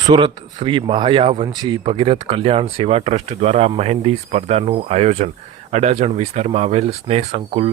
સુરત શ્રી મહાયાવંશી ભગીરથ કલ્યાણ સેવા ટ્રસ્ટ દ્વારા મહેંદી સ્પર્ધાનું આયોજન અડાજણ વિસ્તારમાં આવેલ સ્નેહ સંકુલ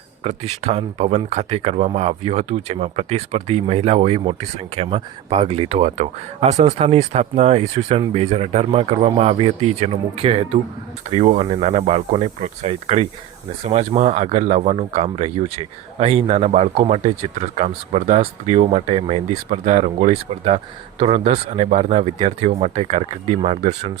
પ્રતિષ્ઠાન ભવન ખાતે કરવામાં આવ્યું હતું, જેમાં પ્રતિસ્પર્ધી મહિલાઓએ મોટી સંખ્યામાં ભાગ લીધો હતો. આ સંસ્થાની સ્થાપના ઈસવીસન 2018માં કરવામાં આવી હતી, જેનો મુખ્ય હેતુ સ્ત્રીઓ અને નાના બાળકોને પ્રોત્સાહિત કરી અને સમાજમાં આગળ લાવવાનું કામ રહ્યું છે. અહીં નાના બાળકો માટે ચિત્રકામ સ્પર્ધા, સ્ત્રીઓ માટે મહેંદી સ્પર્ધા, રંગોળી સ્પર્ધા, ધોરણ 10 અને 12ના વિદ્યાર્થીઓ માટે કારકિર્દી માર્ગદર્શન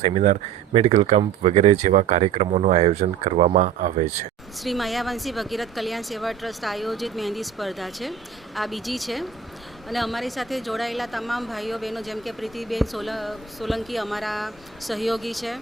સેમિનાર, મેડિકલ કેમ્પ વગેરે જેવા કાર્યક્રમોનું આયોજન કરવામાં આવે છે. શ્રી મહાયાવંશી ભગીરથ કલ્યાણ સેવા ટ્રસ્ટ આયોજિત મહેંદી સ્પર્ધા છે. આ બીજી છે અને અમારી સાથે જોડાયેલા તમામ ભાઈઓ બહેનો જેમ કે પ્રીતિબેન સોલંકી અમારા સહયોગી છે.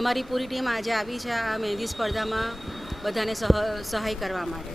અમારી પૂરી ટીમ આજે આવી છે આ મહેંદી સ્પર્ધામાં બધાને સહાય કરવા માટે.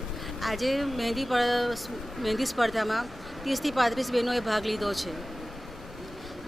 આજે મહેંદી સ્પર્ધામાં 30થી 35 બહેનોએ ભાગ લીધો છે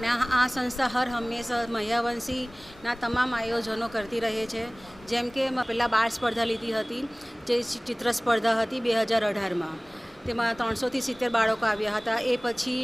ને આ સંસ્થા હર હંમેશા મહાયાવંશીના તમામ આયોજનો કરતી રહે છે. જેમ કે પહેલાં બાળ સ્પર્ધા લીધી હતી, જે ચિત્ર સ્પર્ધા હતી 2018માં. તેમાં 300થી 70 બાળકો આવ્યા હતા. એ પછી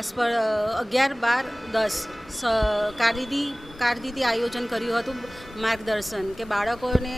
11, 12, 10 કારકિર્દી આયોજન કર્યું હતું, માર્ગદર્શન કે બાળકોને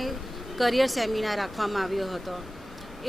કરિયર સેમિનાર રાખવામાં આવ્યો હતો.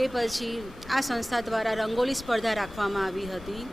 એ પછી આ સંસ્થા દ્વારા રંગોળી સ્પર્ધા રાખવામાં આવી હતી.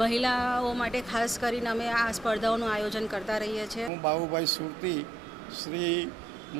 મહિલાઓ માટે ખાસ કરીને અમે આ સ્પર્ધાઓનું આયોજન કરતા રહીએ છીએ. હું બાબુભાઈ સુરતી શ્રી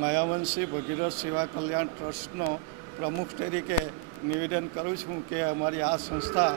મહાયાવંશી ભગીરથ સેવા કલ્યાણ ટ્રસ્ટનો પ્રમુખ તરીકે નિવેદન કરું છું કે અમારી આ સંસ્થા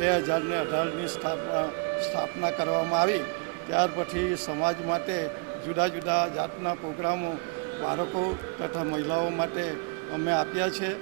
2018ની સ્થાપના કરવામાં આવી. ત્યાર પછી સમાજ માટે જુદા જુદા જાતના પ્રોગ્રામો બાળકો તથા મહિલાઓ માટે અમે આપ્યા છે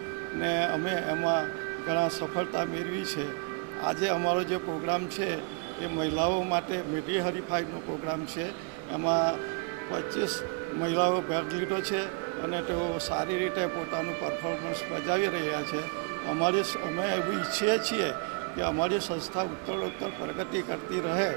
ને અમે એમાં ઘણા સફળતા મેળવી છે. આજે અમારો જે પ્રોગ્રામ છે એ મહિલાઓ માટે મેડી હરીફાઈનો પ્રોગ્રામ છે. એમાં 25 મહિલાઓ ભાગ લીધો છે અને તેઓ સારી રીતે પોતાનું પરફોર્મન્સ બજાવી રહ્યા છે. અમે એવું ઈચ્છીએ છીએ કે અમારી સંસ્થા ઉત્તરોત્તર પ્રગતિ કરતી રહે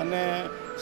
અને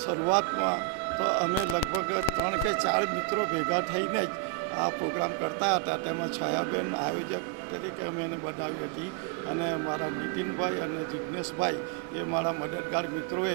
શરૂઆતમાં તો અમે લગભગ 3 કે 4 મિત્રો ભેગા થઈને જ આ પ્રોગ્રામ કરતા હતા. તેમાં છાયાબેન આયોજક તરીકે અમે એને બનાવી હતી અને મારા નીતિનભાઈ અને જિજ્ઞેશભાઈ એ મારા મદદગાર મિત્રોએ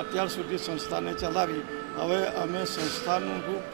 અત્યાર સુધી સંસ્થાને ચલાવી. હવે અમે સંસ્થાનું રૂપ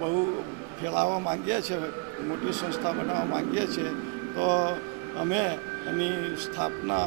બહુ ફેલાવવા માંગીએ છીએ, મોટી સંસ્થા બનાવવા માંગીએ છીએ. તો અમે એની સ્થાપના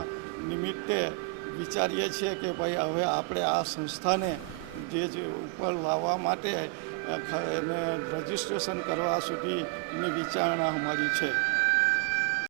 નિમિત્તે વિચારીએ છીએ કે ભાઈ હવે આપણે આ સંસ્થાને જે ઉપર લાવવા માટે એને રજિસ્ટ્રેશન કરવા સુધીની વિચારણા અમારી છે.